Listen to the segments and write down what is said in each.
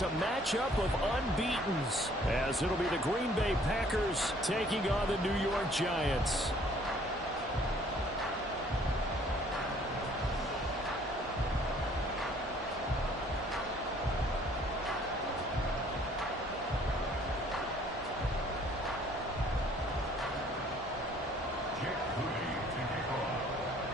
it's a matchup of unbeatens, as it'll be the Green Bay Packers taking on the New York Giants.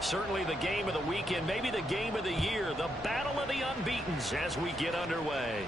Certainly the game of the weekend, maybe the game of the year, the battle of the unbeatens as we get underway.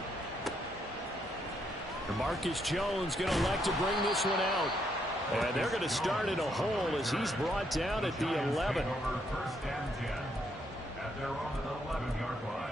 Marcus Jones going to elect to bring this one out. And they're going to start in a hole as he's brought down at the 11. First and 10 at their own 11-yard line.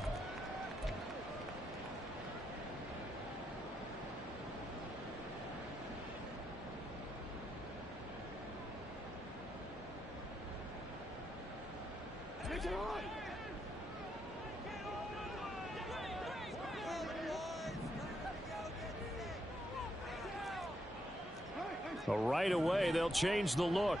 So right away, they'll change the look.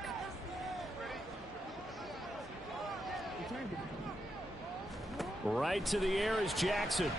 Right to the air is Jackson.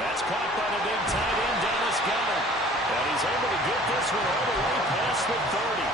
That's caught by the big tight end, Dallas Goedert. And he's able to get this one all the way past the 30.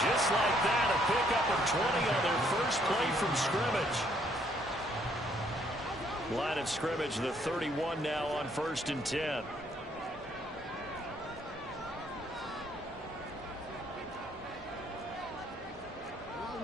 Just like that, a pickup of 20 on their first play from scrimmage. Line of scrimmage, the 31 now on 1st and 10.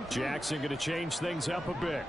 Jackson going to change things up a bit.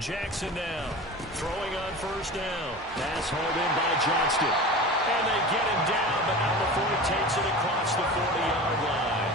Jackson now throwing on 1st down. Pass hauled in by Johnston. And they get him down, but not before he takes it across the 40-yard line.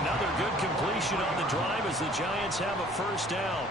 Another good completion on the drive as the Giants have a 1st down.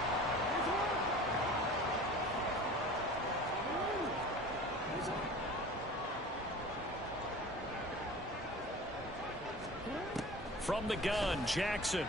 From the gun, Jackson.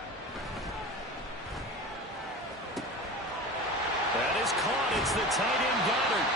That is caught. It's the tight end, Goedert.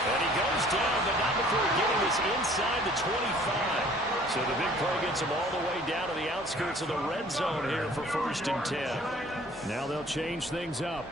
And he goes down, but not before getting this inside the 25. So the big play gets him all the way down to the outskirts of the red zone here for 1st and 10. Now they'll change things up.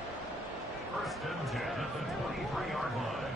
1st and 10 at the 23-yard line.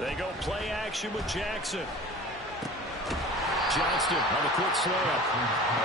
They go play action with Jackson. Johnston on the quick slant.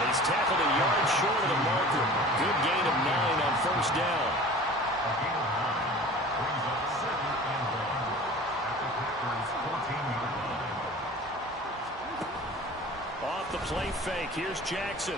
He's tackled a yard short of the marker. Good gain of 9 on 1st down. A gain of 9 brings up 2nd and 1 at the Packers' 14-yard line. Off the play fake. Here's Jackson.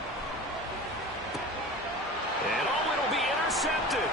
And it'll be intercepted.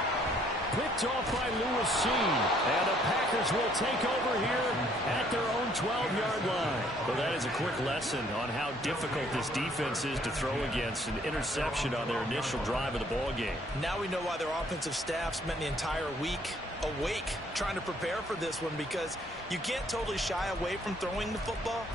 Picked off by Lewis Cine. And the Packers will take over here at their own 12-yard line. Well, that is a quick lesson on how difficult this defense is to throw against. An interception on their initial drive of the ball game. Now we know why their offensive staff spent the entire week awake trying to prepare for this one, because you can't totally shy away from throwing the football.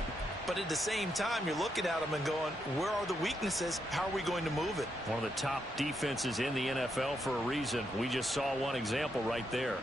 But at the same time, you're looking at them and going, where are the weaknesses? How are we going to move it? One of the top defenses in the NFL for a reason. We just saw one example right there.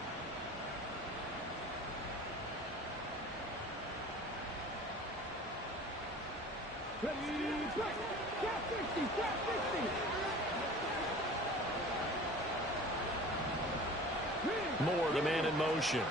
Moore, the man in motion.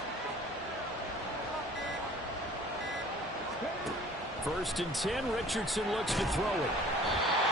1st and 10, Richardson looks to throw it.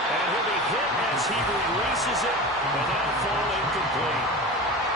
And he'll be hit as he releases it, and that'll fall incomplete.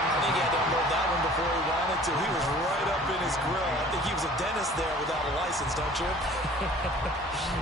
I think he had to unload that one before he wanted to. He was right up in his grill. I think he was a dentist there without a license, don't you?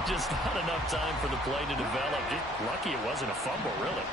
Just not enough time for the play to develop. Just lucky it wasn't a fumble, really.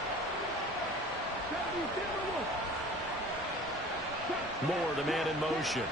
Moore, the man in motion.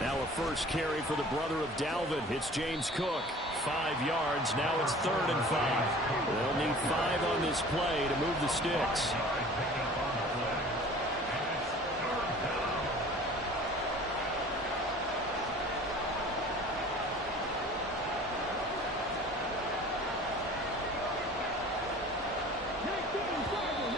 Now a first carry for the brother of Dalvin. It's James Cook. 5 yards. Now it's 3rd and 5. They'll need 5 on this play to move the sticks.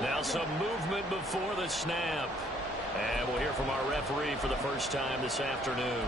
Now some movement before the snap. And we'll hear from our referee for the first time this afternoon.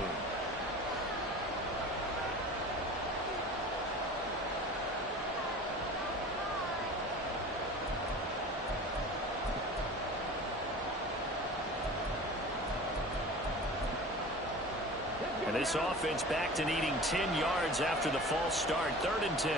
And this offense back to needing 10 yards after the false start. 3rd and 10.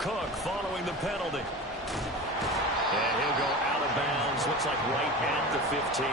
Cook following the penalty. And he'll go out of bounds. Looks like right at the 15.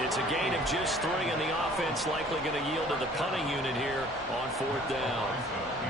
It's a gain of just 3, and the offense likely going to yield to the punting unit here on 4th down.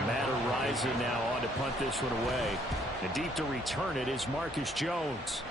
Matt Araiza now on to punt this one away. And deep to return it is Marcus Jones.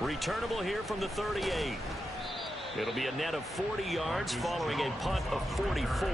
Returnable here from the 38. It'll be a net of 40 yards following a punt of 44.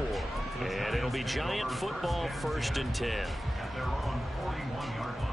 And it'll be Giant football, 1st and 10. At their own 41-yard line.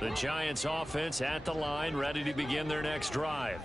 The Giants offense at the line, ready to begin their next drive.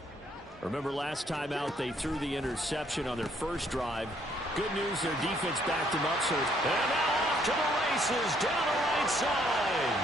Remember last time out they threw the interception on their first drive. Good news, their defense backed them up. And now off to the races down the right side.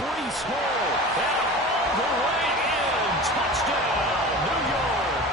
Breece Hall and all the way in. Touchdown, New York.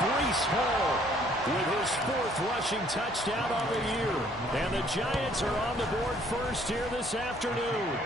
Breece Hall with his 4th rushing touchdown on the year. And the Giants are on the board first here this afternoon.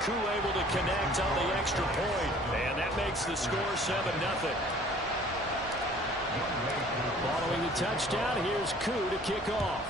Koo able to connect on the extra point, and that makes the score 7-0. Following the touchdown, here's Koo to kick off.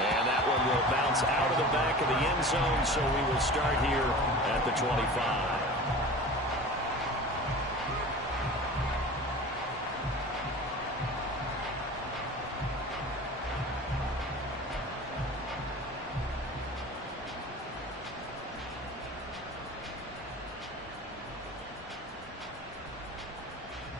And that one will bounce out of the back of the end zone, so we will start here at the 25.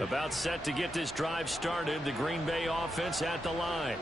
About set to get this drive started. The Green Bay offense at the line.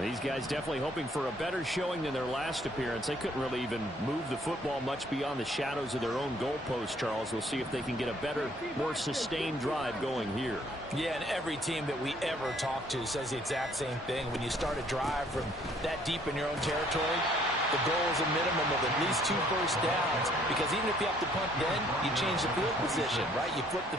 These guys definitely hoping for a better showing than their last appearance. They couldn't really even move the football much beyond the shadows of their own goalpost, Charles. We'll see if they can get a better, more sustained drive going here. Yeah, and every team that we ever talk to says the exact same thing. When you start a drive from that deep in your own territory, the goal is a minimum of at least 2 first downs, because even if you have to punt then, you change the field position, right? You flip the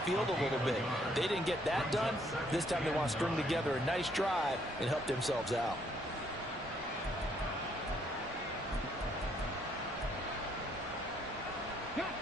field a little bit. They didn't get that done. This time they want to string together a nice drive and help themselves out.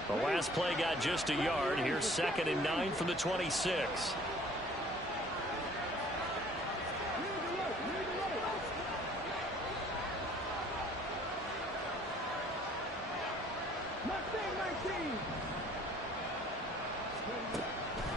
The last play got just a yard. Here's 2nd and 9 from the 26.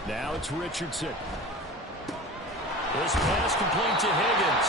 Now it's Richardson. This pass complete to Higgins.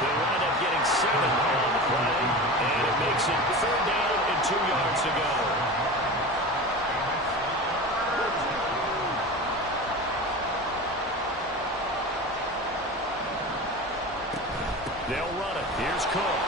They wind up getting 7 on the play, and it makes it 3rd down and 2 yards to go. They'll run it. Here's Cook.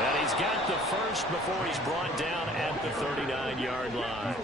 And he's got the first before he's brought down at the 39-yard line.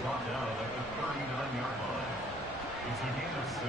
It's a gain of 6.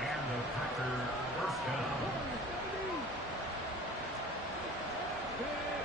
And the Packer 1st down.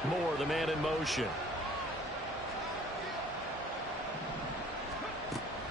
Moore, the man in motion.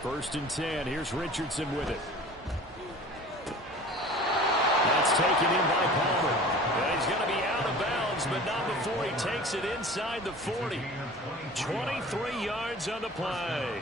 1st and 10. Here's Richardson with it. That's taken in by Palmer. And he's going to be out of bounds, but not before he takes it inside the 40. 23 yards on the play.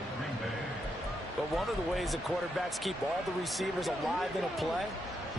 But one of the ways the quarterbacks keep all the receivers alive in a play,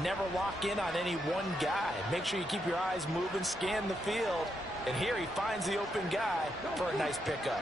never lock in on any one guy. Make sure you keep your eyes moving, scan the field. And here he finds the open guy for a nice pickup.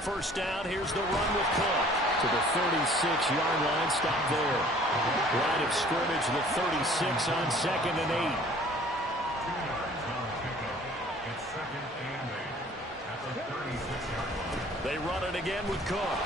First down, here's the run with Cook. To the 36-yard line, stop there. Line of scrimmage, the 36 on 2nd and 8. It's second and 8 at the 36-yard line. They run it again with Cook.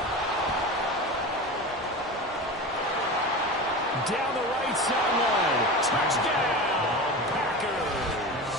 Down the right sideline. Touchdown, Packers.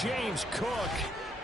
James Cook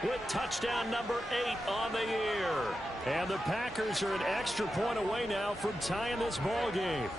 with touchdown number 8 on the year. And the Packers are an extra point away now from tying this ball game.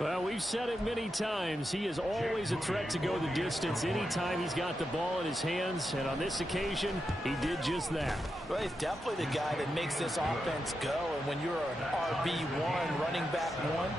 Well, we've said it many times. He is always a threat to go the distance anytime he's got the ball in his hands. And on this occasion, he did just that. Well, he's definitely the guy that makes this offense go. And when you're an RB1, running back 1,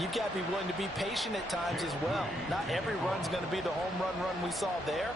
you've got to be willing to be patient at times as well. Not every run's going to be the home run we saw there.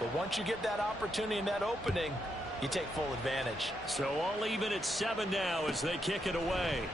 But once you get that opportunity and that opening, you take full advantage. So all even at 7 now as they kick it away.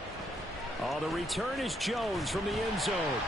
Oh, the return is Jones from the end zone.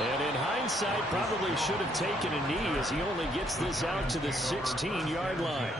And in hindsight, probably should have taken a knee as he only gets this out to the 16-yard line.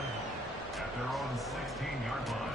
At their own 16-yard line.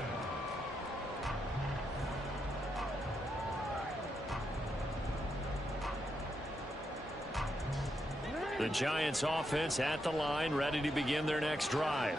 The Giants offense at the line, ready to begin their next drive.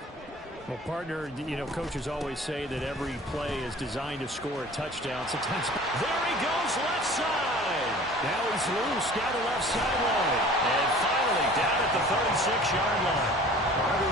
Well, partner, you know, coaches always say that every play is designed to score a touchdown. Sometimes there he goes, left side. Now he's loose down the left sideline. And finally down at the 36-yard line.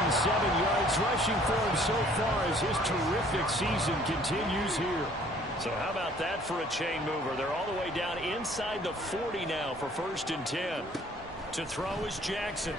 107 yards rushing for him so far as his terrific season continues here. So how about that for a chain mover? They're all the way down inside the 40 now for 1st and 10. To throw is Jackson.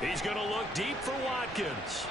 He's going to look deep for Watkins.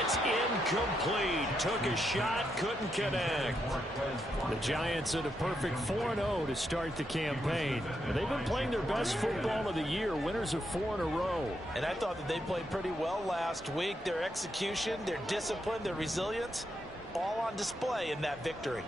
It's incomplete. Took a shot, couldn't connect. The Giants at a perfect 4-0 to start the campaign. They've been playing their best football of the year, winners of 4 in a row. And I thought that they played pretty well last week. Their execution, their discipline, their resilience, all on display in that victory.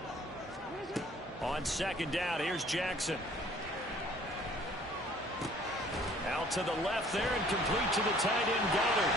On 2nd down, here's Jackson. Out to the left there and complete to the tight end Goddard.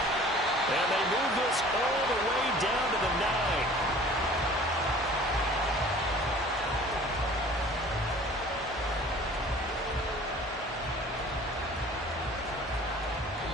And they move this all the way down to the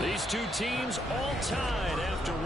9. These two teams all tied after 1.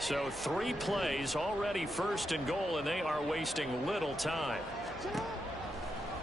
So 3 plays already 1st and goal, and they are wasting little time.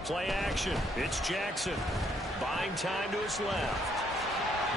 Play action. It's Jackson. Buying time to his left.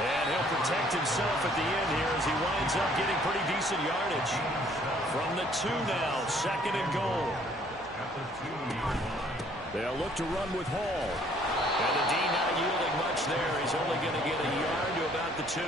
And he'll protect himself at the end here as he winds up getting pretty decent yardage. From the 2 now, 2nd and goal. They'll look to run with Hall. And the D not yielding much there. He's only going to get a yard to about the 2.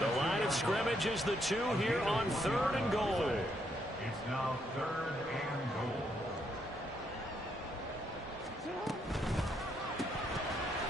The line of scrimmage is the 2 here on 3rd and goal. It's now 3rd and goal.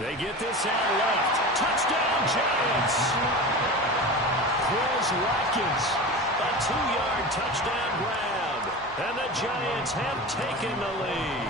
They get this out left. Touchdown, Giants. Quez Watkins, a 2-yard touchdown grab. And the Giants have taken the lead.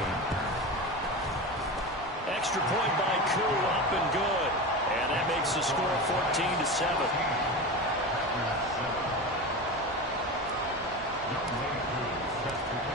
Extra point by Koo, up and good. And that makes the score 14-7.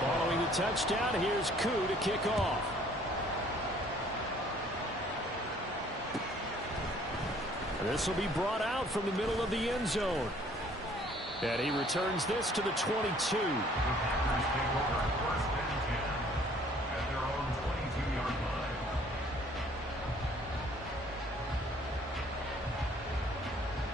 Following the touchdown, here's Koo to kick off. This will be brought out from the middle of the end zone. And he returns this to the 22.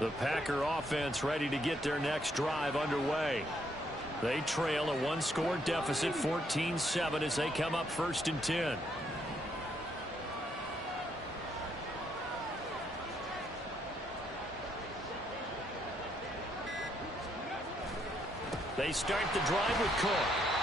The Packer offense ready to get their next drive underway. They trail a 1-score deficit, 14-7, as they come up 1st and 10. They start the drive with Cook.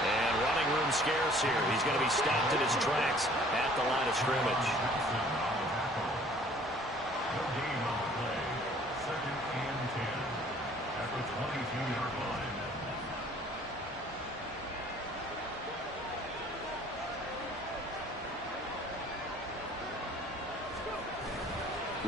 And running room scarce here. He's going to be stopped in his tracks at the line of scrimmage.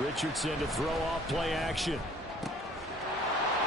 Richardson to throw off play action.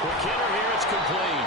Quick hitter here, it's complete.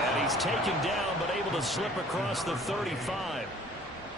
And he's taken down, but able to slip across the 35.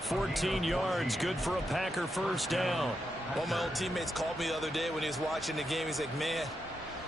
14 yards, good for a Packer first down. One of my old teammates called me the other day when he was watching the game. He's like, man,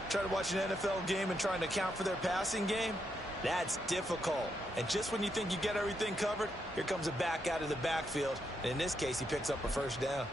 trying to watch an NFL game and trying to account for their passing game, that's difficult. And just when you think you get everything covered, here comes a back out of the backfield. And in this case, he picks up a first down.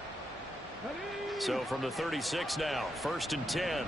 So from the 36 now, 1st and 10.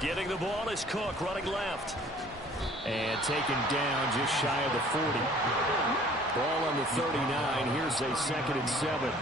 Getting the ball is Cook, running left. And taken down just shy of the 40. Ball on the 39. Here's a 2nd and 7.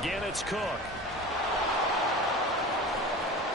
Again, it's Cook.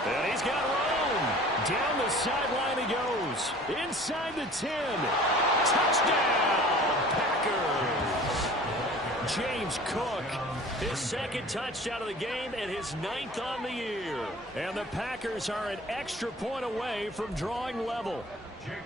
And he's got room. Down the sideline he goes. Inside the 10. Touchdown, Packers. James Cook, his 2nd touchdown of the game and his 9th on the year. And the Packers are an extra point away from drawing level.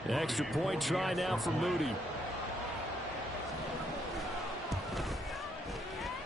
An extra point try now for Moody.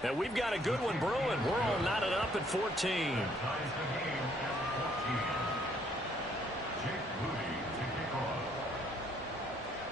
And we've got a good one brewing. We're all knotted up at 14.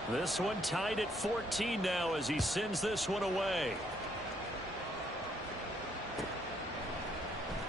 This one tied at 14 now as he sends this one away.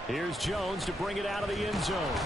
Here's Jones to bring it out of the end zone.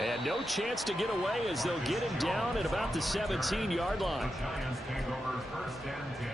And no chance to get away as they'll get him down at about the 17-yard line. The Giants take over 1st and 10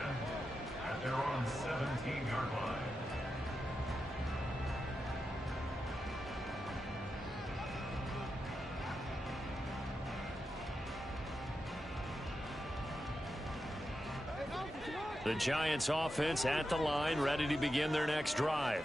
at their own 17-yard line. The Giants offense at the line, ready to begin their next drive.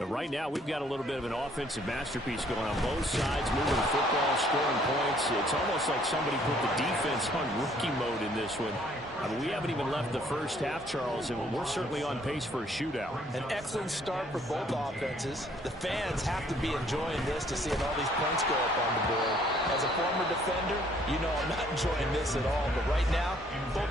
Right now, we've got a little bit of an offensive masterpiece going on both sides, moving the football, scoring points. It's almost like somebody put the defense on rookie mode in this one. I mean, we haven't even left the first half, Charles, and we're certainly on pace for a shootout. An excellent start for both offenses. The fans have to be enjoying this to see all these points go up on the board. As a former defender, you know I'm not enjoying this at all. But right now, both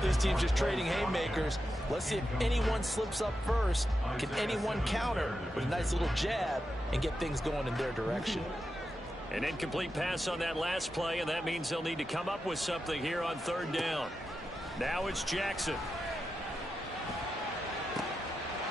these teams just trading haymakers. Let's see if anyone slips up first. Can anyone counter with a nice little jab and get things going in their direction? An incomplete pass on that last play, and that means they'll need to come up with something here on 3rd down. Now it's Jackson.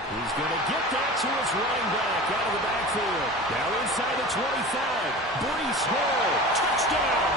He's going to get that to his running back out of the backfield. Now inside the 25. Breece Hall. Touchdown.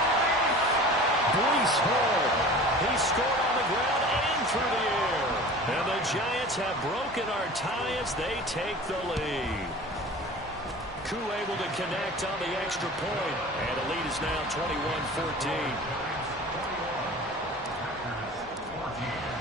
Breece Hall. He scored on the ground and through the air. And the Giants have broken our tie as they take the lead. Koo able to connect on the extra point. And the lead is now 21-14.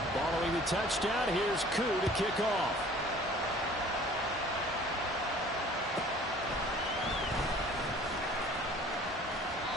Following the touchdown, here's Koo to kick off.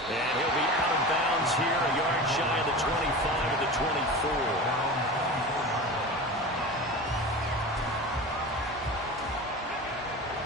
And he'll be out of bounds here, a yard shy of the 25 to the 24.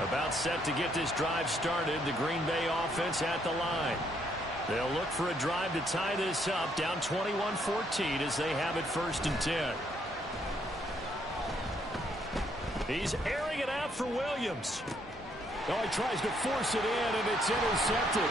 About set to get this drive started, the Green Bay offense at the line. They'll look for a drive to tie this up, down 21-14 as they have it 1st and 10. He's airing it out for Williams. Oh, he tries to force it in, and it's intercepted.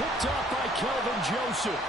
Picked up by Kelvin Joseph.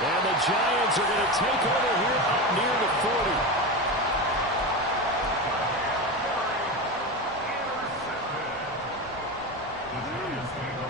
And the Giants are going to take over here up near the 40.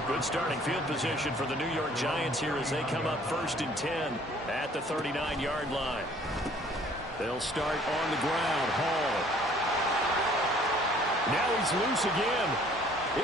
Good starting field position for the New York Giants here as they come up 1st and 10 at the 39-yard line. They'll start on the ground. Hall. Now he's loose again.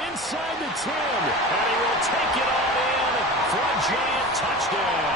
Inside the 10. And he will take it on in for a Giant touchdown.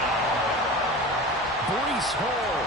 Breece Hall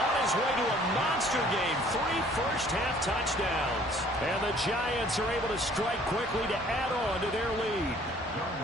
on his way to a monster game. 3 first-half touchdowns. And the Giants are able to strike quickly to add on to their lead.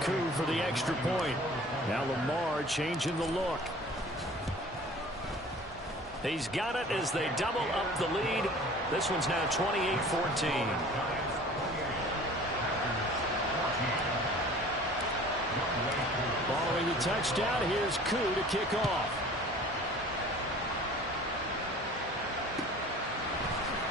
Koo for the extra point. Now Lamar changing the look. He's got it as they double up the lead. This one's now 28-14. Following the touchdown, here's Koo to kick off.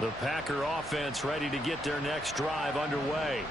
The Packer offense ready to get their next drive underway.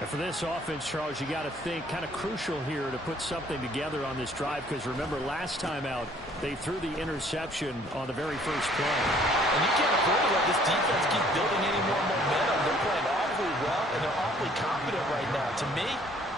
And for this offense, Charles, you got to think kind of crucial here to put something together on this drive, because remember last time out they threw the interception on the very first play. And you can't afford to let this defense keep building any more momentum. They're playing awfully well, and they're awfully confident right now. To me,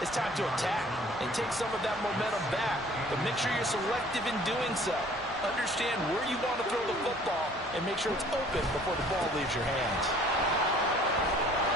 it's time to attack and take some of that momentum back, but make sure you're selective in doing so. Understand where you want to throw the football and make sure it's open before the ball leaves your hands.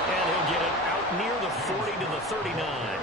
And he'll get it out near the 40 to the 39.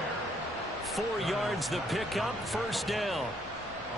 4 yards the pickup, first down.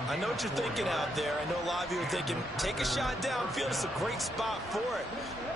I know what you're thinking out there. I know a lot of you are thinking, take a shot downfield. It's a great spot for it.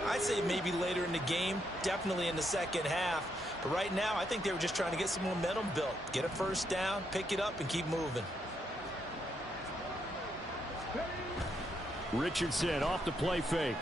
I'd say maybe later in the game, definitely in the second half. But right now, I think they were just trying to get some momentum built. Get a first down, pick it up, and keep moving. Richardson off the play fake.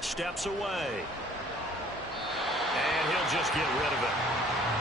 Steps away. And he'll just get rid of it.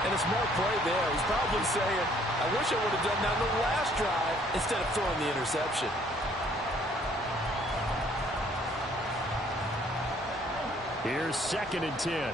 And a small play there. He's probably saying, I wish I would have done that in the last drive instead of throwing the interception. Here's 2nd and 10.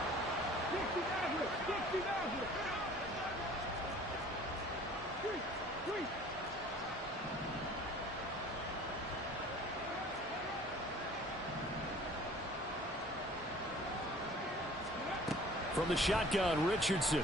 From the shotgun, Richardson.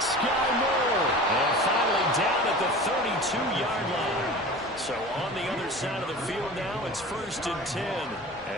Sky Moore. And finally down at the 32-yard line. So on the other side of the field now, it's 1st and 10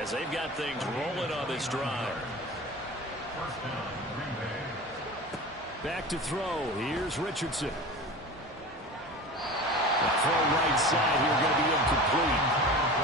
as they've got things rolling on this drive. Back to throw. Here's Richardson. The throw right side here going to be incomplete.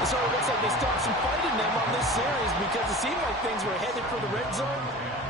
So it looks like they stopped some fight in them on this series because it seemed like things were headed for the red zone.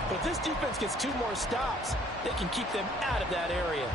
But if this defense gets 2 more stops, they can keep them out of that area.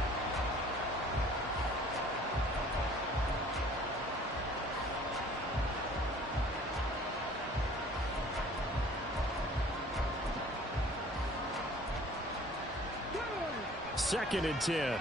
Second and 10.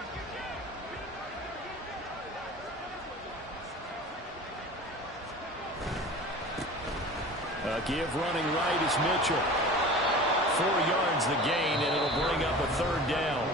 Give running right is Mitchell. 4 yards the gain, and it'll bring up a 3rd down.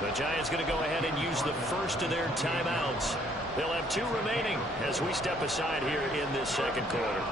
The Giants going to go ahead and use the first of their timeouts. They'll have 2 remaining as we step aside here in this second quarter.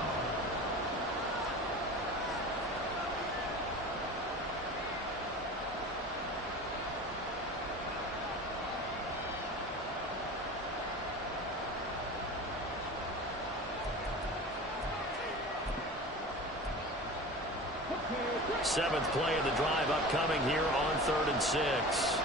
Seventh play of the drive upcoming here on 3rd and 6.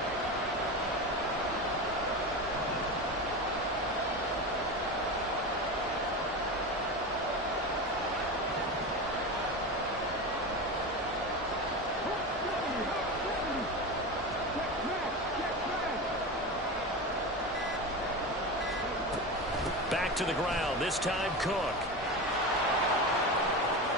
Back to the ground, this time Cook.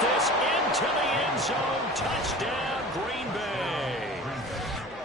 This into the end zone. Touchdown, Green Bay.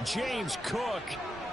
James Cook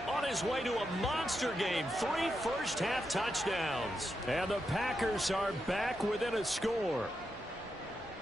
on his way to a monster game. 3 first-half touchdowns. And the Packers are back within a score.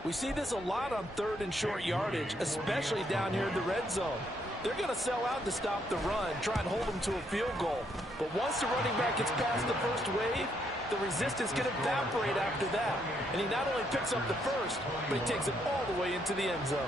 We see this a lot on 3rd and short yardage, especially down here in the red zone. They're going to sell out to stop the run, try and hold them to a field goal. But once the running back gets past the first wave, the resistance can evaporate after that. And he not only picks up the first, but he takes it all the way into the end zone.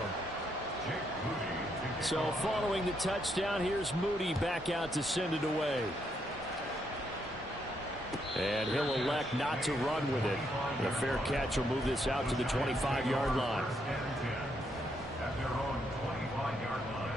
So following the touchdown, here's Moody back out to send it away. And he'll elect not to run with it. And a fair catch will move this out to the 25-yard line. At their own 25-yard line.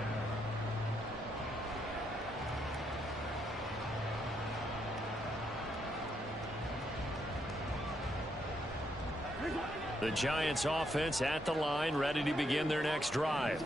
The Giants offense at the line, ready to begin their next drive.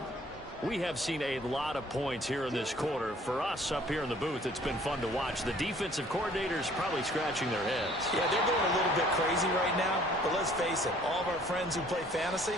We have seen a lot of points here in this quarter. For us up here in the booth, it's been fun to watch. The defensive coordinators probably scratching their heads. Yeah, they're going a little bit crazy right now. But let's face it, all of our friends who play fantasy,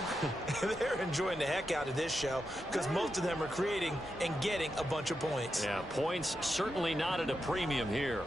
they're enjoying the heck out of this show because most of them are creating and getting a bunch of points. Yeah, points certainly not at a premium here.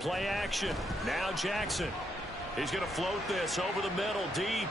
Play action. Now Jackson. He's going to float this over the middle, deep.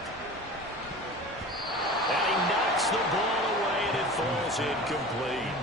And he knocks the ball away, and it falls incomplete.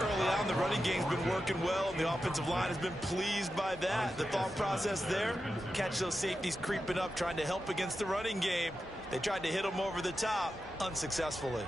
Early on, the running game's been working well, and the offensive line has been pleased by that. The thought process there, catch those safeties creeping up, trying to help against the running game. They tried to hit them over the top, unsuccessfully.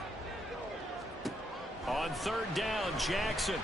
On third down, Jackson.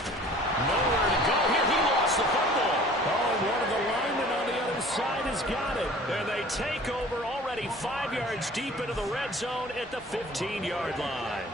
Nowhere to go here. He lost the football. Oh, one of the linemen on the other side has got it. And they take over already 5 yards deep into the red zone at the 15-yard line.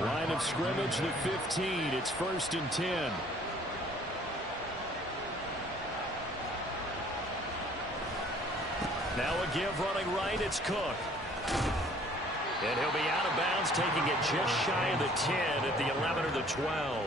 Line of scrimmage, the 15. It's 1st and 10. Now a give running right. It's Cook. And he'll be out of bounds, taking it just shy of the 10 at the 11 or the 12.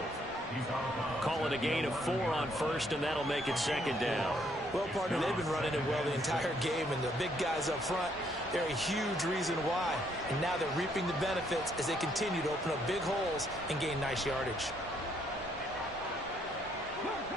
Call it a gain of 4 on first, and that'll make it 2nd down. Well, partner, they've been running it well the entire game, and the big guys up front, they're a huge reason why. And now they're reaping the benefits as they continue to open up big holes and gain nice yardage.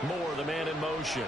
Moore, the man in motion.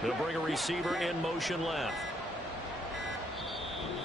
They'll bring a receiver in motion left.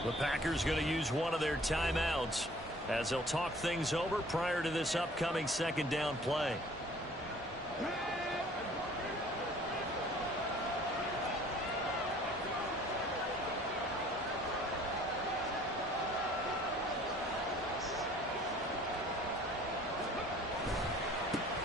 The Packers going to use one of their timeouts as they'll talk things over prior to this upcoming 2nd down play.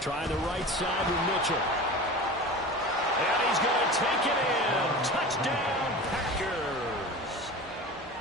Trying the right side with Mitchell. And he's going to take it in. Touchdown, Packers.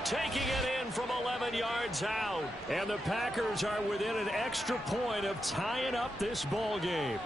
Taking it in from 11 yards out. And the Packers are within an extra point of tying up this ball game.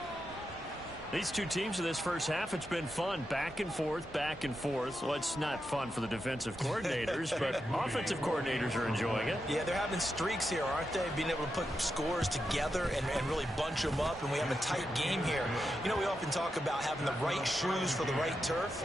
These two teams in this first half, it's been fun. Back and forth, back and forth. Well, it's not fun for the defensive coordinators, but offensive coordinators are enjoying it. Yeah, they're having streaks here, aren't they? Being able to put scores together and really bunch them up, and we have a tight game here. You know, we often talk about having the right shoes for the right turf.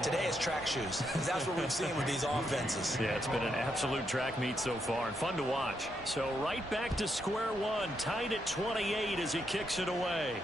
Today it's track shoes. That's what we've seen with these offenses. Yeah, it's been an absolute track meet so far, and fun to watch. So right back to square one, tied at 28 as he kicks it away.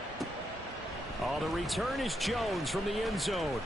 Oh, the return is Jones from the end zone.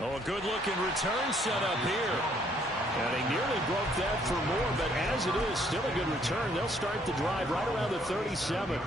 Oh, a good-looking return set up here. And he nearly broke that for more, but as it is, still a good return. They'll start the drive right around the 37.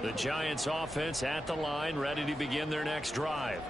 The Giants offense at the line, ready to begin their next drive.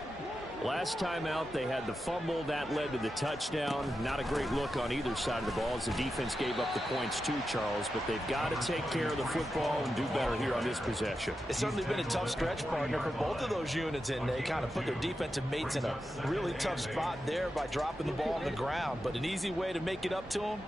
Last time out, they had the fumble. That led to the touchdown. Not a great look on either side of the ball as the defense gave up the points too, Charles. But they've got to take care of the football and do better here on this possession. It's certainly been a tough stretch, partner, for both of those units, and they kind of put their defensive mates in a really tough spot there by dropping the ball on the ground. But an easy way to make it up to them,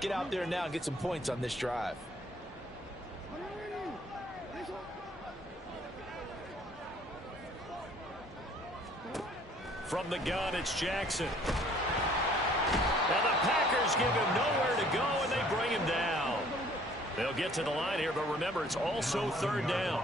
get out there now and get some points on this drive. From the gun, it's Jackson. And the Packers give him nowhere to go, and they bring him down. They'll get to the line here, but remember, it's also 3rd down.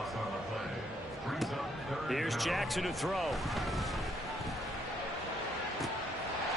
Here's Jackson to throw.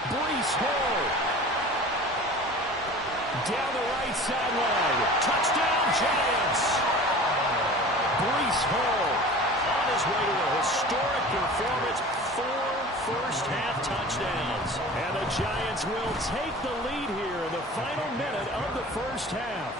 Breece Hall. Down the right sideline. Touchdown, Giants. Breece Hall on his way to a historic performance. 4 first-half touchdowns. And the Giants will take the lead here in the final minute of the first half.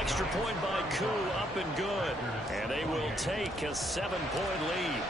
Extra point by Koo, up and good. And they will take a 7-point lead.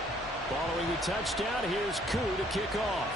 Following the touchdown, here's Koo to kick off.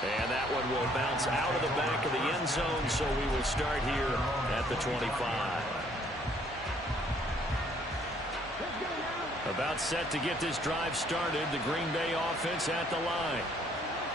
And that one will bounce out of the back of the end zone, so we will start here at the 25. About set to get this drive started. The Green Bay offense at the line.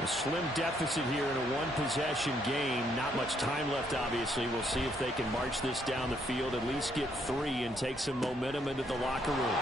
A slim deficit here in a one-possession game. Not much time left, obviously. We'll see if they can march this down the field, at least get 3 and take some momentum into the locker room.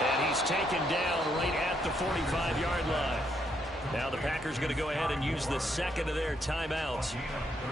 And he's taken down right at the 45-yard line. Now the Packers going to go ahead and use the second of their timeouts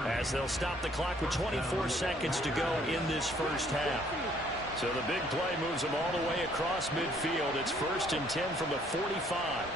as they'll stop the clock with 24 seconds to go in this first half. So the big play moves them all the way across midfield. It's 1st and 10 from the 45.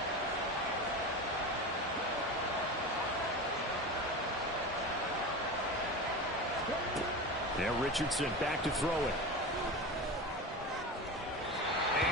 Now Richardson back to throw it.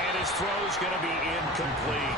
And his throw's going to be incomplete.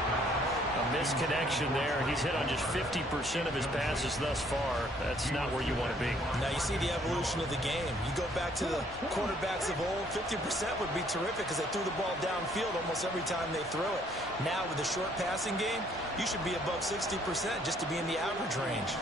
A misconnection there. He's hit on just 50% of his passes thus far. That's not where you want to be. Now you see the evolution of the game. You go back to the quarterbacks of old, 50% would be terrific because they threw the ball downfield almost every time they threw it. Now with the short passing game, you should be above 60% just to be in the average range.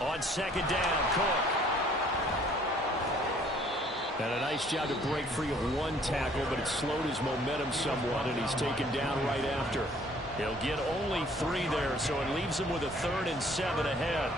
On 2nd down, Cook. And a nice job to break free of one tackle, but it slowed his momentum somewhat, and he's taken down right after. He'll get only 3 there, so it leaves him with a 3rd and 7 ahead.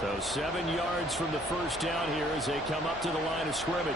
So 7 yards from the first down here as they come up to the line of scrimmage.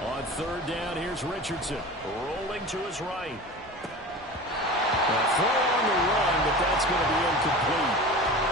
On 3rd down, here's Richardson. Rolling to his right. A throw on the run, but that's going to be incomplete.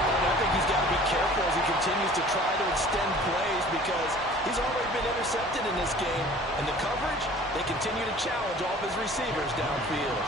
And I think he's got to be careful as he continues to try to extend plays because he's already been intercepted in this game. And the coverage, they continue to challenge all of his receivers downfield.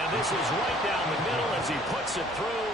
And this is right down the middle as he puts it through.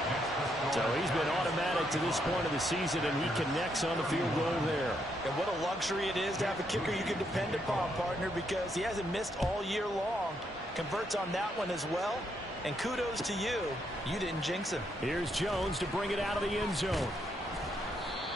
So he's been automatic to this point of the season, and he connects on the field goal there. And what a luxury it is to have a kicker you can depend upon, partner, because he hasn't missed all year long. Converts on that one as well. And kudos to you. You didn't jinx him. Here's Jones to bring it out of the end zone.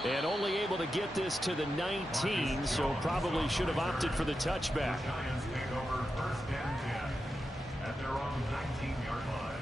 And only able to get this to the 19, so probably should have opted for the touchback. Giants take over 1st and 10 at their own 19-yard line.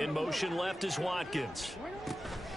In motion left is Watkins.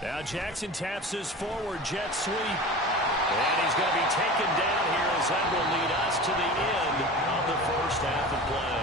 Now Jackson taps his forward jet sweep. And he's going to be taken down here as that will lead us to the end of the first half of play.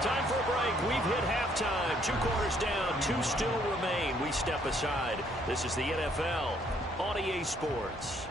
Time for a break. We've hit halftime. 2 quarters down. 2 still remain. We step aside. This is the NFL on EA Sports.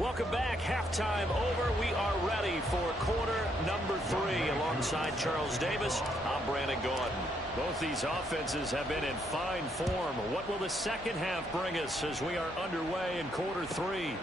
Welcome back. Halftime over. We are ready for quarter number 3. Alongside Charles Davis, I'm Brandon Gaudin. Both these offenses have been in fine form. What will the second half bring us as we are underway in quarter 3?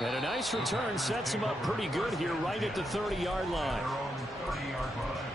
And a nice return sets him up pretty good here right at the 30-yard line. Their own 30-yard line.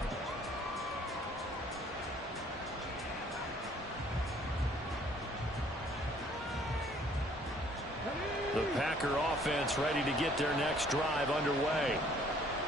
The Packer offense ready to get their next drive underway.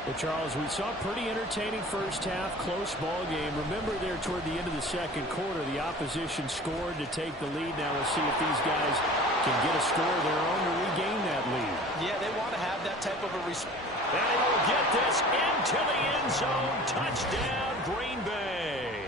Well, Charles, we saw a pretty entertaining first half, close ball game. Remember there toward the end of the second quarter, the opposition scored to take the lead. Now we'll see if these guys can get a score of their own to regain that lead. Yeah, they want to have that type of a response. And he will get this into the end zone. Touchdown, Green Bay.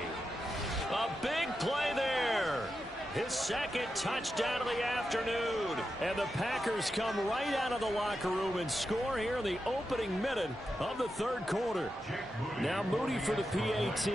A big play there. His second touchdown of the afternoon. And the Packers come right out of the locker room and score here in the opening minute of the third quarter. Now Moody for the PAT.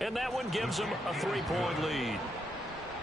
And that one gives them a 3-point lead.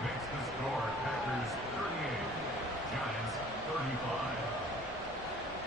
Makes the score Packers 38, Giants 35.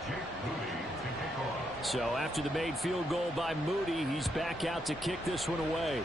Jake Moody to kick off. So after the made field goal by Moody, he's back out to kick this one away.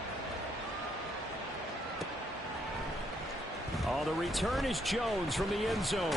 Oh, the return is Jones from the end zone.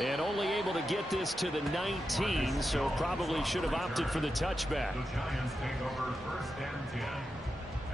And only able to get this to the 19, so probably should have opted for the touchback. The Giants take over 1st and 10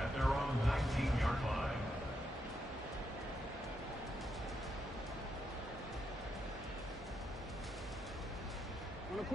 at their own 19-yard line.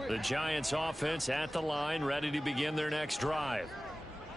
The Giants offense at the line, ready to begin their next drive.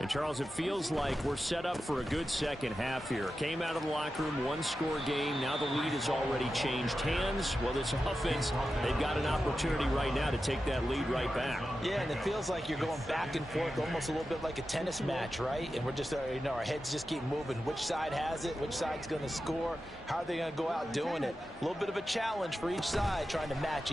And, Charles, it feels like we're set up for a good second half here. Came out of the locker room, one-score game. Now the lead has already changed hands. Well, this offense, they've got an opportunity right now to take that lead right back. Yeah, and it feels like you're going back and forth, almost a little bit like a tennis match, right? And we're just, our heads just keep moving. Which side has it? Which side's going to score? How are they going to go out doing it? A little bit of a challenge for each side, trying to match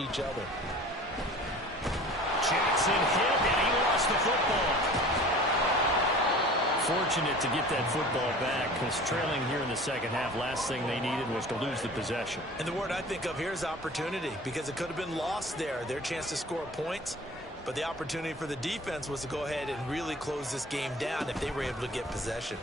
each other. Jackson hit, and he lost the football. Fortunate to get that football back, because trailing here in the second half, last thing they needed was to lose the possession. And the word I think of here is opportunity, because it could have been lost there, their chance to score points. But the opportunity for the defense was to go ahead and really close this game down if they were able to get possession.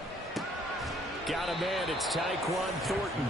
Got a man, it's Tyquan Thornton.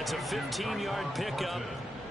It's a 15-yard pickup,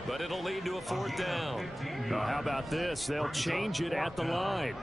but it'll lead to a fourth down. Now, how about this? They'll change it at the line.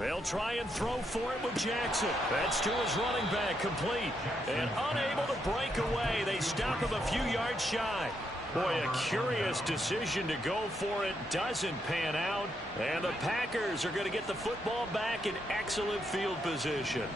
They'll try and throw for it with Jackson. That's to his running back, complete. And unable to break away. They stop him a few yards shy. Boy, a curious decision to go for it. Doesn't pan out. And the Packers are going to get the football back in excellent field position.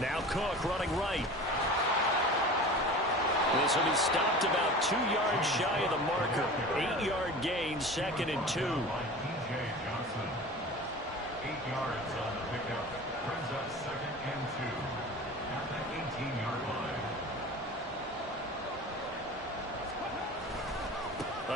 Now Cook running right. This will be stopped about 2 yards shy of the marker. 8-yard gain, 2nd and 2. Johnson. 8 yards on the pickup. Brings up 2nd and 2 at the 18-yard line.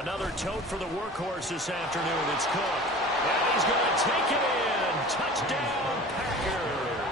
Another tote for the workhorse this afternoon. It's Cook. And he's going to take it in. Touchdown, Packers.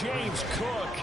James Cook,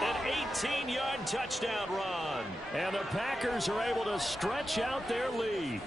an 18-yard touchdown run. And the Packers are able to stretch out their lead.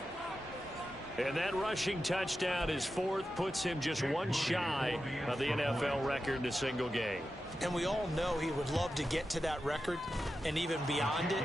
And that rushing touchdown, his fourth, puts him just one shy of the NFL record in a single game. And we all know he would love to get to that record and even beyond it,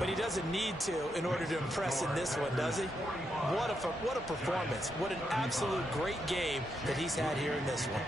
but he doesn't need to in order to impress in this one, does he? What a performance. What an absolute great game that he's had here in this one.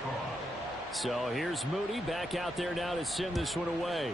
So here's Mooney back out there now to send this one away.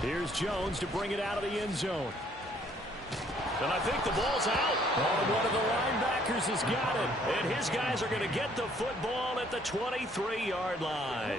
Here's Jones to bring it out of the end zone. And I think the ball's out. Oh, one of the linebackers has got it. And his guys are going to get the football at the 23-yard line.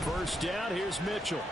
First down, here's Mitchell.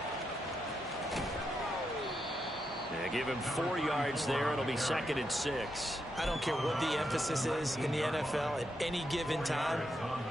Yeah, give him 4 yards there. It'll be 2nd and 6. I don't care what the emphasis is in the NFL at any given time.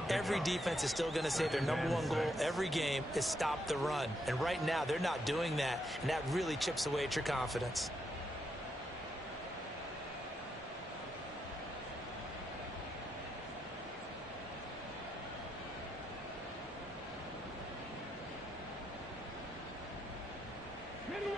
Every defense is still going to say their #1 goal every game is stop the run. And right now, they're not doing that, and that really chips away at your confidence.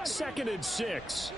Second and 6.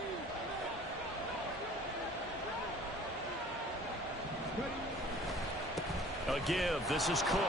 A give. This is Cook.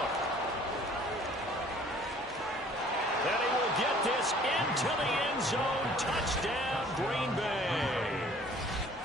And he will get this into the end zone. Touchdown, Green Bay.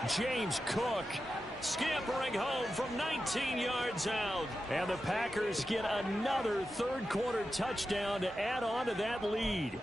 James Cook scampering home from 19 yards out. And the Packers get another third-quarter touchdown to add on to that lead.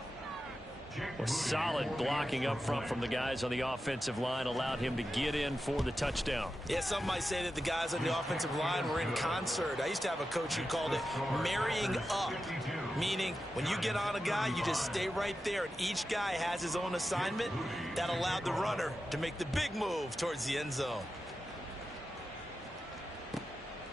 A solid blocking up front from the guys on the offensive line allowed him to get in for the touchdown. Yeah, some might say that the guys on the offensive line were in concert. I used to have a coach who called it marrying up, meaning when you get on a guy, you just stay right there, and each guy has his own assignment. That allowed the runner to make the big move towards the end zone.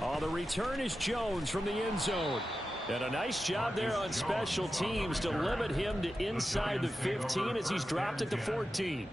Oh, the return is Jones from the end zone. And a nice job there on special teams to limit him to inside the 15 as he's dropped at the 14.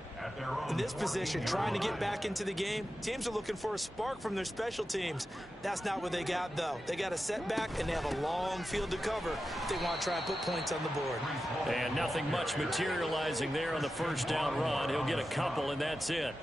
In this position, trying to get back into the game, teams are looking for a spark from their special teams. That's not what they got, though. They got a setback, and they have a long field to cover if they want to try and put points on the board. And nothing much materializing there on the first down run. He'll get a couple, and that's it.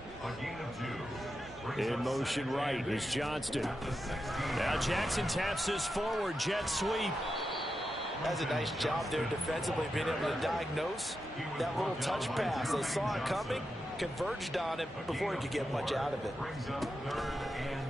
In motion right is Johnston. Now Jackson taps this forward jet sweep. That's a nice job there defensively, being able to diagnose that little touch pass. They saw it coming, converged on him before he could get much out of it.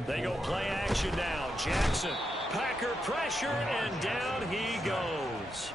They go play action now. Jackson, Packer pressure, and down he goes.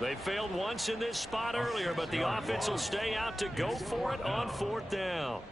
They failed once in this spot earlier, but the offense will stay out to go for it on 4th down.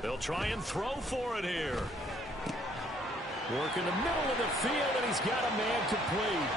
They'll try and throw for it here. Work in the middle of the field, and he's got a man complete.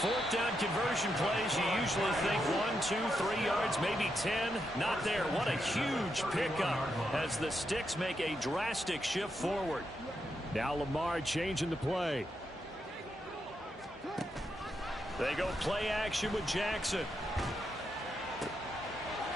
4th down conversion plays, you usually think 1, 2, 3 yards, maybe 10. Not there. What a huge pickup as the Sticks make a drastic shift forward. Now Lamar changing the play. They go play action with Jackson.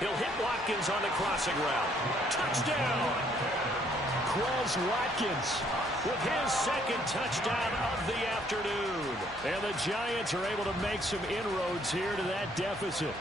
He'll hit Watkins on the crossing route. Touchdown! Quez Watkins with his 2nd touchdown of the afternoon. And the Giants are able to make some inroads here to that deficit.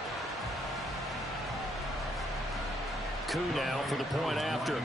Koo now for the point after.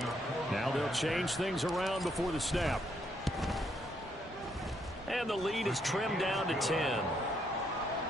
Now they'll change things around before the snap. And the lead is trimmed down to 10.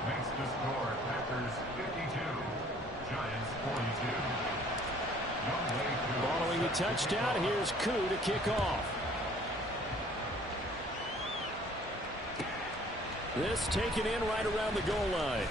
Makes the score Packers 52, Giants 42. Following the touchdown, here's Koo to kick off. This taken in right around the goal line.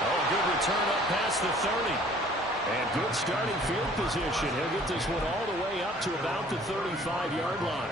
Oh, good return up past the 30. And good starting field position. He'll get this one all the way up to about the 35-yard line.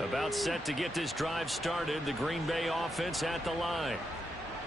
About set to get this drive started. The Green Bay offense at the line.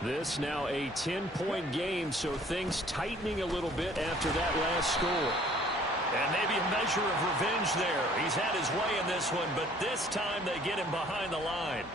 This now a 10-point game, so things tightening a little bit after that last score. And maybe a measure of revenge there. He's had his way in this one, but this time they get him behind the line.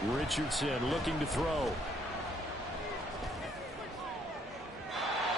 Richardson looking to throw.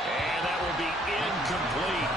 And that will be incomplete.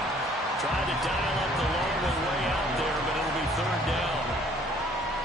Tried to dial up the long way out there, but it'll be 3rd down.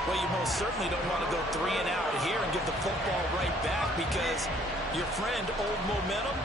Well, you most certainly don't want to go 3 and out here and give the football right back because your friend, Old Momentum,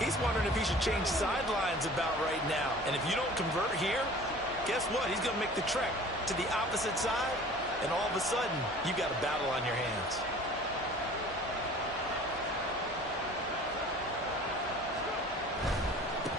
he's wondering if he should change sidelines about right now. And if you don't convert here, guess what? He's going to make the trek to the opposite side, and all of a sudden, you got a battle on your hands.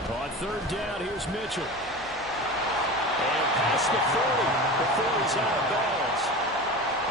On 3rd down, here's Mitchell. And past the 40 before he's out of bounds.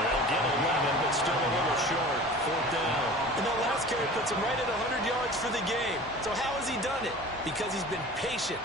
They'll get 11, but still a little short. 4th down. And the last carry puts him right at 100 yards for the game. So how has he done it? Because he's been patient,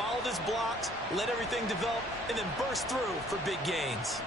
followed his blocks, let everything develop, and then burst through for big gains.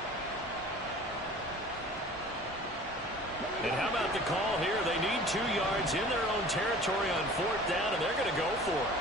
And how about the call here? They need 2 yards in their own territory on 4th down, and they're going to go for it.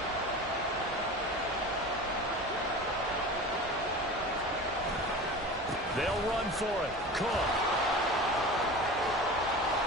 They'll run for it. Cook.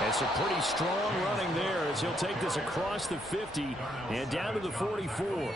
And some pretty strong running there as he'll take this across the 50 and down to the 44.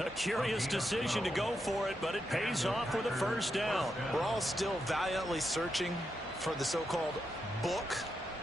A curious decision to go for it, but it pays off with a 1st down. We're all still valiantly searching for the so-called book,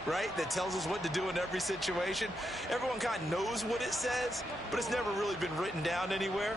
right, that tells us what to do in every situation. Everyone kind of knows what it says, but it's never really been written down anywhere.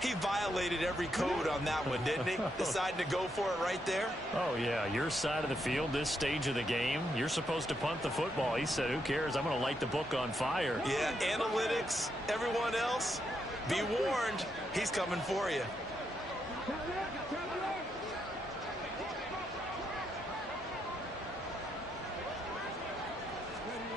He violated every code on that one, didn't he? Deciding to go for it right there. Oh, yeah. Your side of the field, this stage of the game, you're supposed to punt the football. He said, who cares? I'm going to light the book on fire. Yeah, analytics, everyone else, be warned, he's coming for you.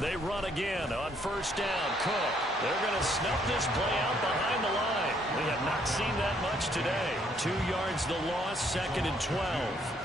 They run again on 1st down. Cook. They're going to snuff this play out behind the line. We have not seen that much today. 2 yards the loss, 2nd and 12.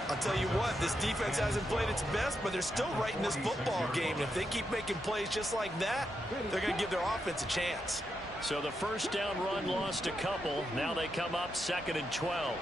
I'll tell you what, this defense hasn't played its best, but they're still right in this football game. And if they keep making plays just like that, they're going to give their offense a chance. So the first down run lost a couple. Now they come up 2nd and 12.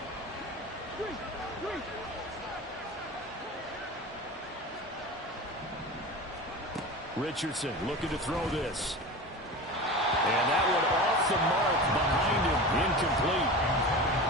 Richardson looking to throw this. And that one off the mark behind him. Incomplete.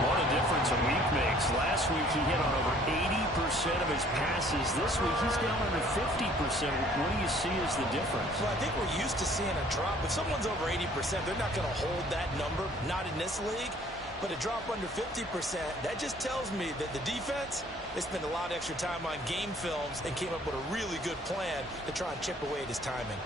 What a difference a week makes. Last week he hit on over 80% of his passes. This week he's down under 50%. What do you see as the difference? Well, I think we're used to seeing a drop. If someone's over 80%, they're not going to hold that number. Not in this league. But a drop under 50%, that just tells me that the defense, they spent a lot of extra time on game films and came up with a really good plan to try and chip away at his timing.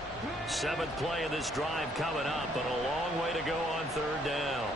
7th play of this drive coming up, but a long way to go on 3rd down.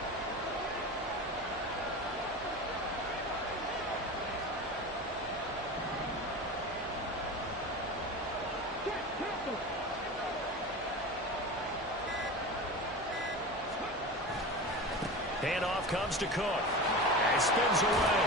Handoff comes to Cook. And he spins away.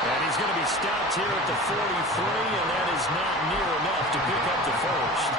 And he's going to be stopped here at the 43, and that is not near enough to pick up the first.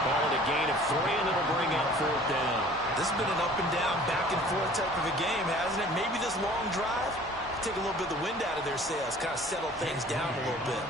Call it a gain of 3, and it'll bring up 4th down. This has been an up and down, back and forth type of a game, hasn't it? Maybe this long drive, take a little bit of the wind out of their sails, kind of settle things down a little bit.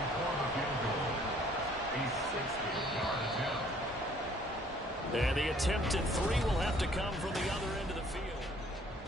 And the attempted 3 will have to come from the other end of the field.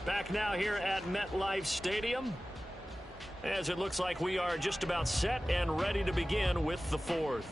Back now here at MetLife Stadium, as it looks like we are just about set and ready to begin with the 4th.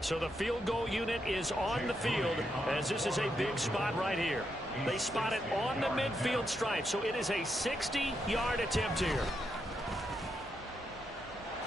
So the field goal unit is on the field, as this is a big spot right here. They spot it on the midfield stripe, so it is a 60-yard attempt here.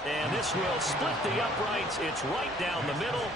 And this will split the uprights. It's right down the middle.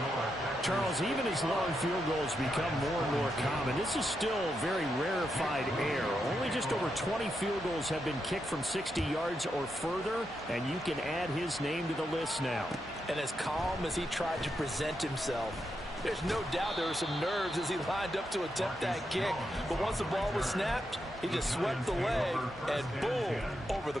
Charles, even as long field goals become more and more common, this is still very rarefied air. Only just over 20 field goals have been kicked from 60 yards or further, and you can add his name to the list now. And as calm as he tried to present himself, there's no doubt there were some nerves as he lined up to attempt that kick. But once the ball was snapped, he just swept the leg and boom, over the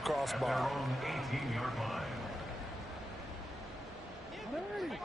crossbar.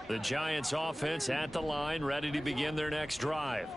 The Giants offense at the line, ready to begin their next drive.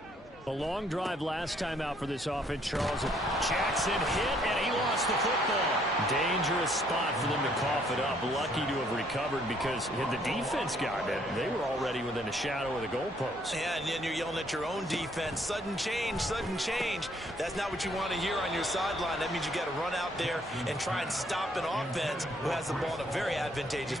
A long drive last time out for this offense, Charles. Jackson hit, and he lost the football. Dangerous spot for them to cough it up. Lucky to have recovered because had the defense gotten it, they were already within a shadow of the goalpost. Yeah, and then you're yelling at your own defense. Sudden change, sudden change. That's not what you want to hear on your sideline. That means you got to run out there and try and stop an offense who has the ball in a very advantageous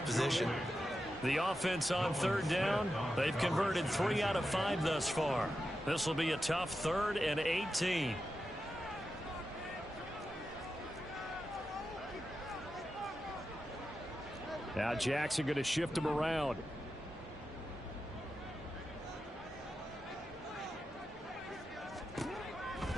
position. The offense on 3rd down, they've converted 3 out of 5 thus far. This will be a tough 3rd and 18. Now Jackson going to shift him around.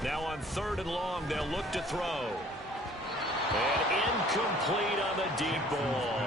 Now on 3rd and long, they'll look to throw. And incomplete on the deep ball.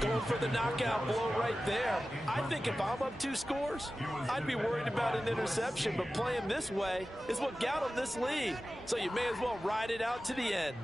Going for the knockout blow right there. I think if I'm up 2 scores, I'd be worried about an interception, but playing this way is what got him this lead. So you may as well ride it out to the end.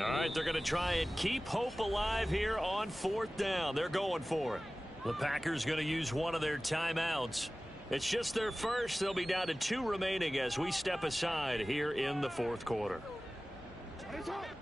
All right, they're going to try and keep hope alive here on 4th down. They're going for it. The Packers going to use one of their timeouts. It's just their first. They'll be down to 2 remaining as we step aside here in the 4th quarter.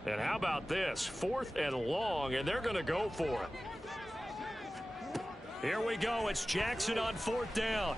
And how about this? 4th and long, and they're going to go for it. Here we go. It's Jackson on 4th down.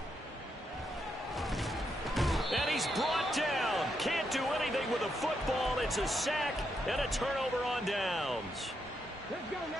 And he's brought down. Can't do anything with a football. It's a sack and a turnover on downs.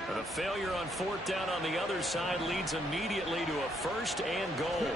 And a failure on 4th down on the other side leads immediately to a 1st and goal.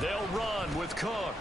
They'll run with Cook.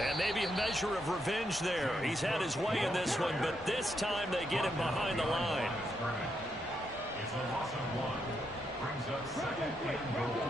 And maybe a measure of revenge there. He's had his way in this one, but this time they get him behind the line. It's a loss of 1. Brings up 2nd and goal.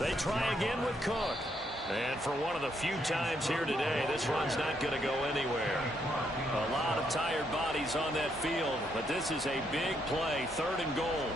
They try again with Cook. And for one of the few times here today, this run's not going to go anywhere. A lot of tired bodies on that field, but this is a big play, 3rd and goal.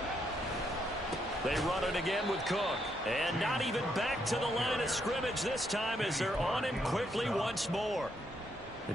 They run it again with Cook. And not even back to the line of scrimmage this time as they're on him quickly once more.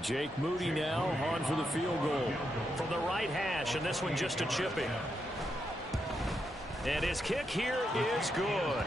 Jake Moody now on for the field goal. From the right hash, and this one just a chipping. And his kick here is good.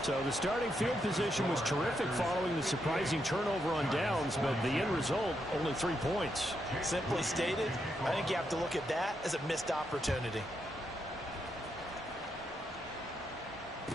So the starting field position was terrific following the surprising turnover on downs, but the end result, only 3 points. Simply stated, I think you have to look at that as a missed opportunity.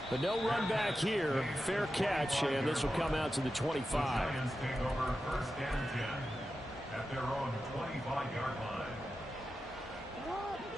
But no run back here. Fair catch, and this will come out to the 25. Lions take over first and 10 at their own 25-yard line.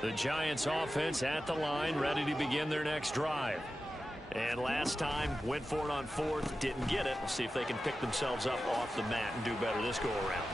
The Giants offense at the line, ready to begin their next drive. And last time, went for it on fourth, didn't get it. We'll see if they can pick themselves up off the mat and do better this go-around.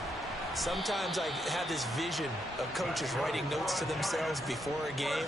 Sometimes I have this vision of coaches writing notes to themselves before a game,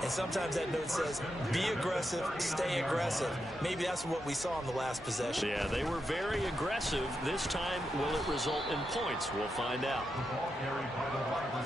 and sometimes that note says, be aggressive, stay aggressive. Maybe that's what we saw in the last possession. Yeah, they were very aggressive. This time, will it result in points? We'll find out.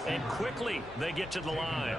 And quickly, they get to the line.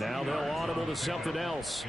Now they'll audible to something else.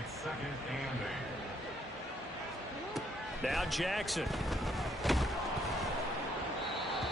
Now Jackson.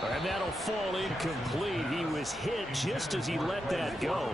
And that'll fall incomplete. He was hit just as he let that go.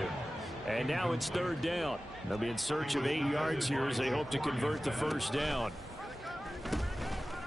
And now it's third down. They'll be in search of 8 yards here as they hope to convert the first down.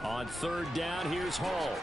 On third down, here's Hall.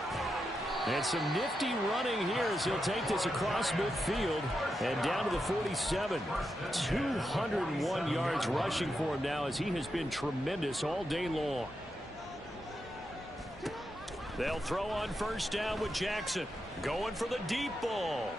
And some nifty running here as he'll take this across midfield and down to the 47. 201 yards rushing for him now as he has been tremendous all day long. They'll throw on first down with Jackson. Going for the deep ball.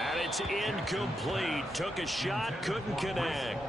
And it's incomplete. Took a shot, couldn't connect.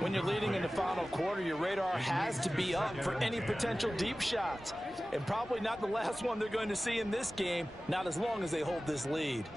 When you're leading in the final quarter, your radar has to be up for any potential deep shots. And probably not the last one they're going to see in this game, not as long as they hold this lead.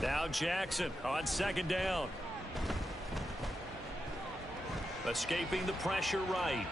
Now Jackson on second down. Escaping the pressure right.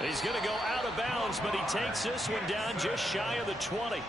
He's going to go out of bounds, but he takes this one down just shy of the 20.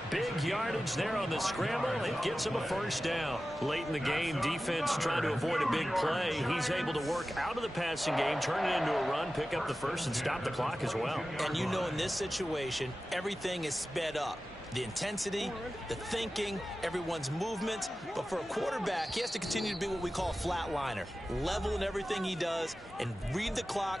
Big yardage there on the scramble. It gets him a first down. Late in the game, defense trying to avoid a big play. He's able to work out of the passing game, turn it into a run, pick up the first, and stop the clock as well. And you know in this situation, everything is sped up. The intensity, the thinking, everyone's movement. But for a quarterback, he has to continue to be what we call a flatliner. Level in everything he does and read the clock,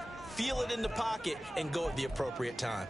feel it in the pocket, and go at the appropriate time.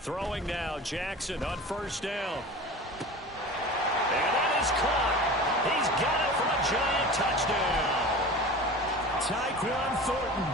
Throwing now, Jackson on first down. And that is caught. He's got it for a Giant touchdown. Tyquan Thornton.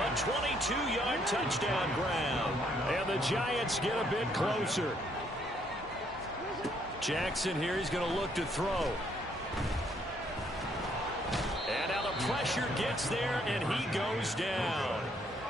A 22-yard touchdown grab. And the Giants get a bit closer. Jackson here, he's going to look to throw. And now the pressure gets there, and he goes down.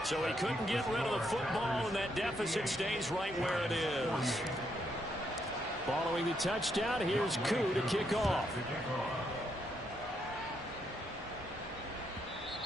So he couldn't get rid of the football, and that deficit stays right where it is. Following the touchdown, here's Koo to kick off.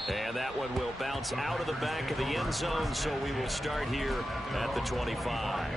And that one will bounce out of the back of the end zone, so we will start here at the 25.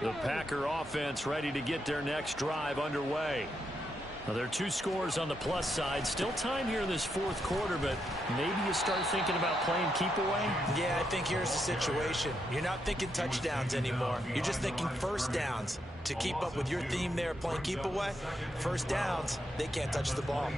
The Packer offense ready to get their next drive underway. Now, there are 2 scores on the plus side. Still time here in this fourth quarter, but maybe you start thinking about playing keep away? Yeah, I think here's the situation. You're not thinking touchdowns anymore. You're just thinking first downs. To keep up with your theme there, playing keep away, first downs, they can't touch the ball.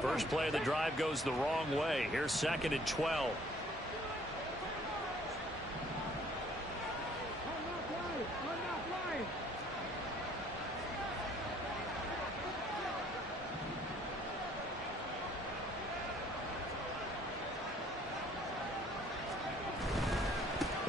First play of the drive goes the wrong way. Here's second and 12.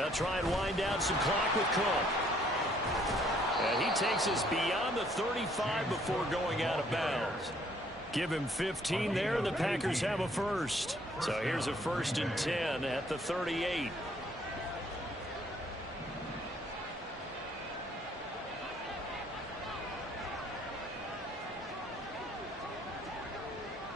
They'll try and wind down some clock with Cook. And he takes us beyond the 35 before going out of bounds. Give him 15 there, and the Packers have a first. So here's a 1st and 10 at the 38.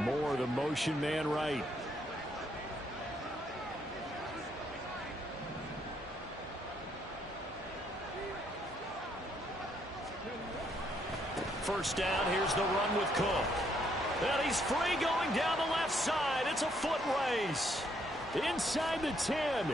Moore, the motion man right. First down, here's the run with Cook. And he's free going down the left side. It's a foot race. Inside the 10. And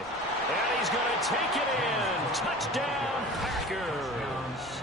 he's going to take it in. Touchdown, Packers.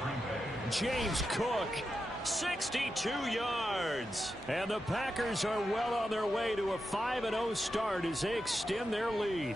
James Cook, 62 yards. And the Packers are well on their way to a 5-0 start as they extend their lead.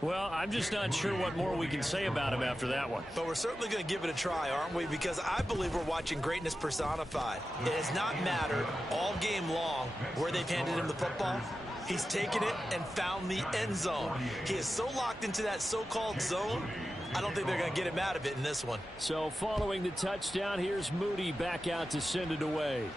Well, I'm just not sure what more we can say about him after that one. But we're certainly going to give it a try, aren't we? Because I believe we're watching greatness personified. It has not mattered all game long where they've handed him the football. He's taken it and found the end zone. He is so locked into that so-called zone, I don't think they're going to get him out of it in this one. So following the touchdown, here's Moody back out to send it away.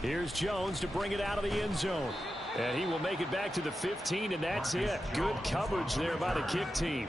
Here's Jones to bring it out of the end zone. And he will make it back to the 15, and that's it. Good coverage there by the kick team.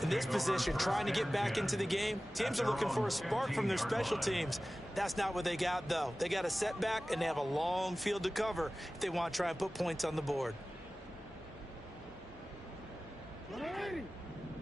In this position, trying to get back into the game, teams are looking for a spark from their special teams. That's not what they got, though. They got a setback, and they have a long field to cover if they want to try and put points on the board.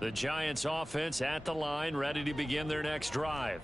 The Giants offense at the line, ready to begin their next drive.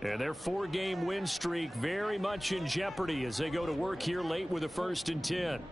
And their 4-game win streak very much in jeopardy as they go to work here late with a 1st and 10.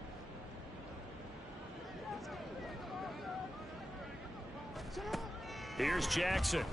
Here's Jackson.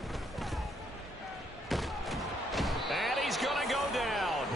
And he's going to go down.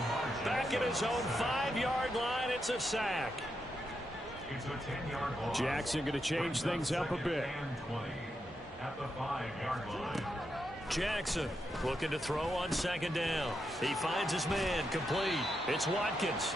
Back at his own 5-yard line, it's a sack. It's a 10-yard loss. Jackson going to change things up a bit. At the 5-yard line. Jackson looking to throw on 2nd down. He finds his man, complete. It's Watkins.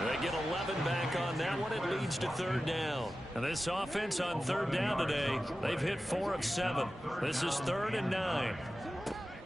They get 11 back on that one. It leads to 3rd down. And this offense on 3rd down today, they've hit 4 of 7. This is 3rd and 9.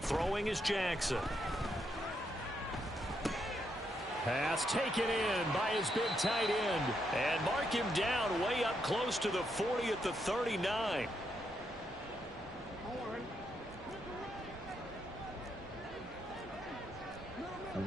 Throwing is Jackson. Pass taken in by his big tight end. And mark him down way up close to the 40 at the 39.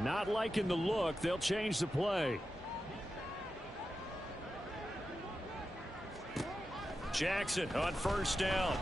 Not liking the look. They'll change the play. Jackson on 1st down.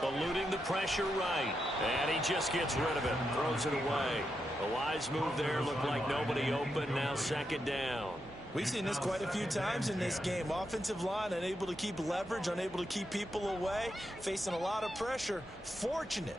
Eluding the pressure right. And he just gets rid of it. Throws it away. A wise move there. Looked like nobody open. Now 2nd down. We've seen this quite a few times in this game. Offensive line unable to keep leverage, unable to keep people away, facing a lot of pressure. Fortunate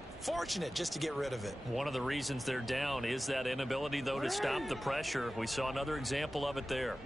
just to get rid of it. One of the reasons they're down is that inability, though, to stop the pressure. We saw another example of it there.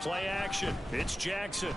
Play action. It's Jackson.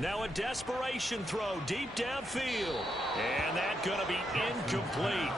Now a desperation throw deep downfield. And that's going to be incomplete.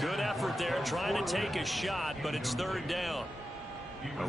Good effort there trying to take a shot, but it's 3rd down.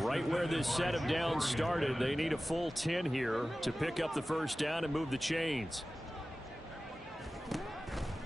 Right where this set of downs started, they need a full 10 here to pick up the 1st down and move the chains.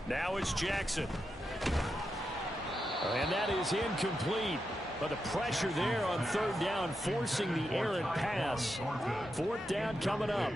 Now it's Jackson. And that is incomplete. But the pressure there on 3rd down, forcing the errant pass. 4th down coming up.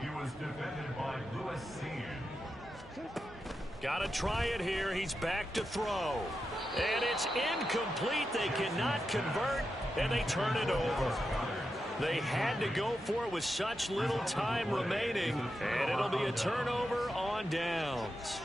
He was defended by Lewis Senior. Got to try it here. He's back to throw. And it's incomplete. They cannot convert, and they turn it over. They had to go for it with such little time remaining, and it'll be a turnover on downs.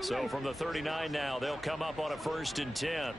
So from the 39 now, they'll come up on a 1st and 10.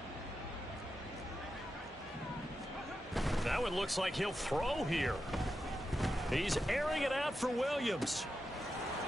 That one looks like he'll throw here. He's airing it out for Williams.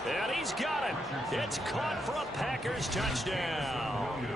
And he's got it. It's caught for a Packers touchdown.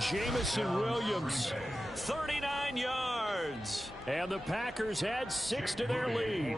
Jamison Williams. 39 yards. yards. And the Packers add 6 to their lead.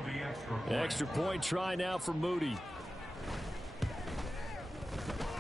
Extra point try now for Moody.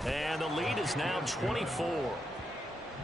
And the lead is now 24.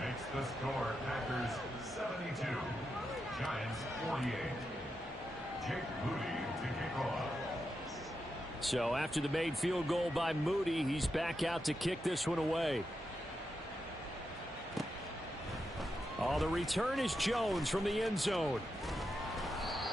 Makes the score Packers 72, Giants 48. Jake Moody to kick off. So after the made field goal by Moody, he's back out to kick this one away. Oh, the return is Jones from the end zone.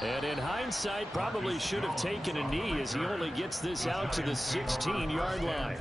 And in hindsight, probably should have taken a knee as he only gets this out to the 16-yard line.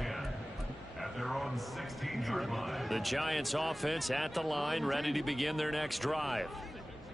At their own 16-yard line. The Giants offense at the line, ready to begin their next drive.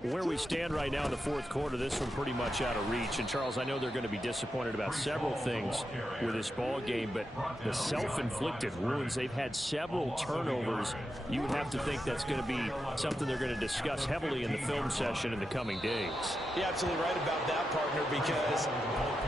Where we stand right now in the fourth quarter, this one pretty much out of reach. And, Charles, I know they're going to be disappointed about several things with this ball game, but the self-inflicted wounds, they've had several turnovers. You would have to think that's going to be something they're going to discuss heavily in the film session in the coming days. You're absolutely right about that, partner, because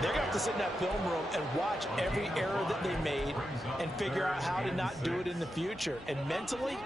they're going to have to sit in that film room and watch every error that they made and figure out how to not do it in the future. And mentally,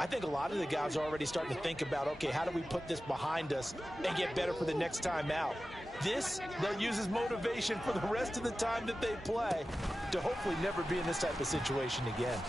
I think a lot of the guys are already starting to think about, okay, how do we put this behind us and get better for the next time out? This, they'll use as motivation for the rest of the time that they play to hopefully never be in this type of situation again.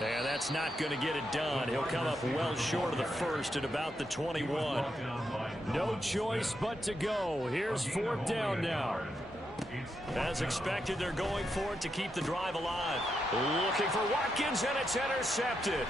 Yeah, that's not going to get it done. He'll come up well short of the first at about the 21. No choice but to go. Here's fourth down now. As expected, they're going for it to keep the drive alive. Looking for Watkins, and it's intercepted.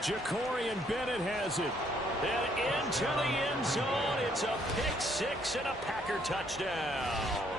Jacorian Bennett has it. And into the end zone. It's a pick six and a Packer touchdown.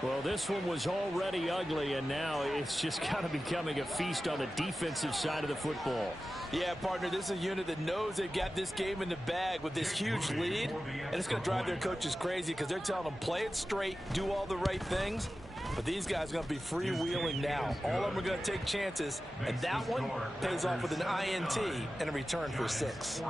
Well, this one was already ugly, and now it's just kind of becoming a feast on the defensive side of the football. Yeah, partner, this is a unit that knows they've got this game in the bag with this huge lead, and it's going to drive their coaches crazy because they're telling them play it straight, do all the right things. But these guys are going to be freewheeling now. All of them are going to take chances, and that one pays off with an INT and a return for 6.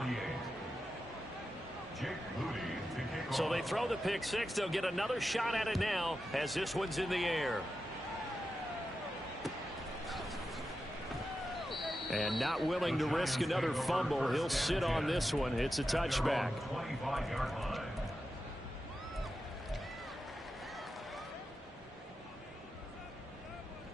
So they throw the pick six. They'll get another shot at it now as this one's in the air. And not willing to risk another fumble. He'll sit on this one. It's a touchback.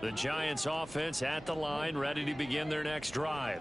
The Giants offense at the line, ready to begin their next drive.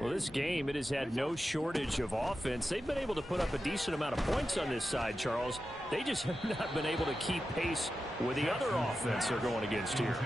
Well, this game, it has had no shortage of offense. They've been able to put up a decent amount of points on this side, Charles. They just have not been able to keep pace with the other offense they're going against here.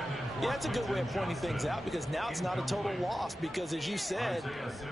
Yeah, that's a good way of pointing things out because now it's not a total loss because, as you said,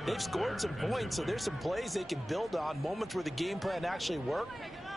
they've scored some points, so there's some plays they can build on, moments where the game plan actually worked.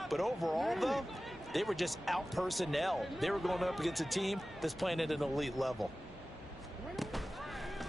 But overall, though, they were just out personnel. They were going up against a team that's playing at an elite level.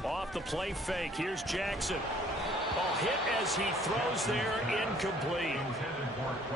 Off the play fake, here's Jackson. Oh, hit as he throws there, incomplete.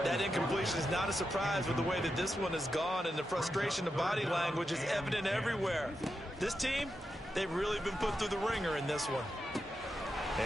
That incompletion is not a surprise with the way that this one has gone, and the frustration of body language is evident everywhere. This team, they've really been put through the ringer in this one.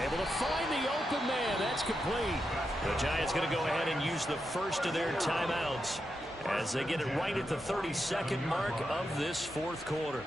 Able to find the open man. That's complete. The Giants going to go ahead and use the first of their timeouts as they get it right at the 32nd mark of this fourth quarter.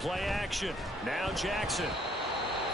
Play action. Now Jackson.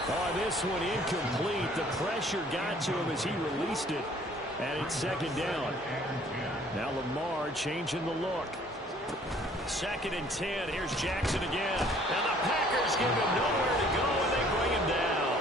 Oh, this one incomplete. The pressure got to him as he released it. And it's second down. Now Lamar changing the look. 2nd and 10. Here's Jackson again. And the Packers give him nowhere to go, and they bring him down.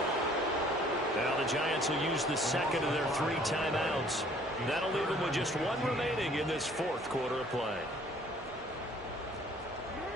Now the Giants will use the second of their 3 timeouts. That'll leave them with just 1 remaining in this fourth quarter of play.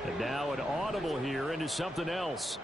And now an audible here into something else.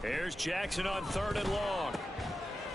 Here's Jackson on 3rd and long.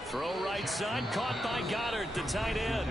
Throw right side, caught by Goddard, the tight end.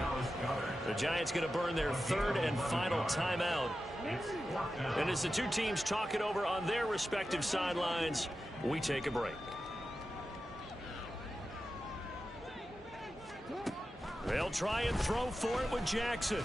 The Giants going to burn their 3rd and final timeout. And as the two teams talk it over on their respective sidelines, we take a break. They'll try and throw for it with Jackson.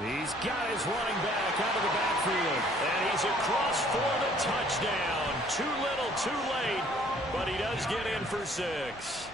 He's got his running back out of the backfield. And he's across for the touchdown. Too little, too late. But he does get in for 6.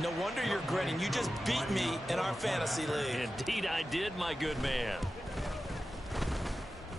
No wonder you're grinning. You just beat me in our fantasy league. Indeed I did, my good man.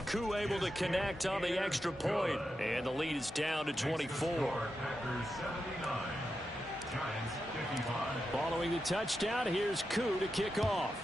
Koo able to connect on the extra point, and the lead is down to 24. Packers 79, Giants 55. Following the touchdown, here's Koo to kick off.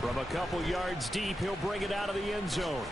From a couple yards deep, he'll bring it out of the end zone.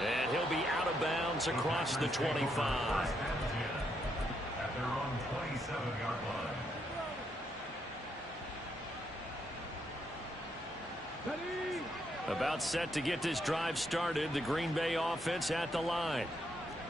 And he'll be out of bounds across the 25. At their own 27-yard line. About set to get this drive started, the Green Bay offense at the line.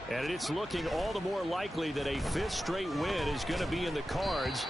And it's looking all the more likely that a fifth straight win is going to be in the cards.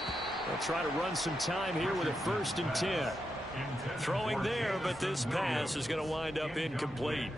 They'll try to run some time here with a 1st and 10. Throwing there, but this pass is going to wind up incomplete.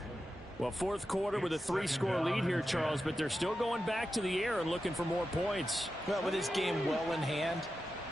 Well, fourth quarter with a 3-score lead here, Charles, but they're still going back to the air and looking for more points. Well, with this game well in hand,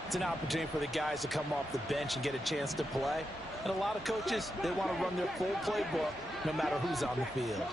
it's an opportunity for the guys to come off the bench and get a chance to play. And a lot of coaches, they want to run their full playbook no matter who's on the field.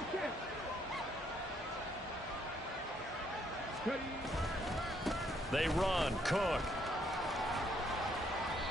They run. Cook.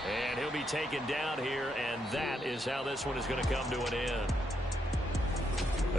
And he'll be taken down here, and that is how this one is going to come to an end.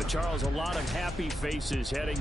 Charles, a lot of happy faces heading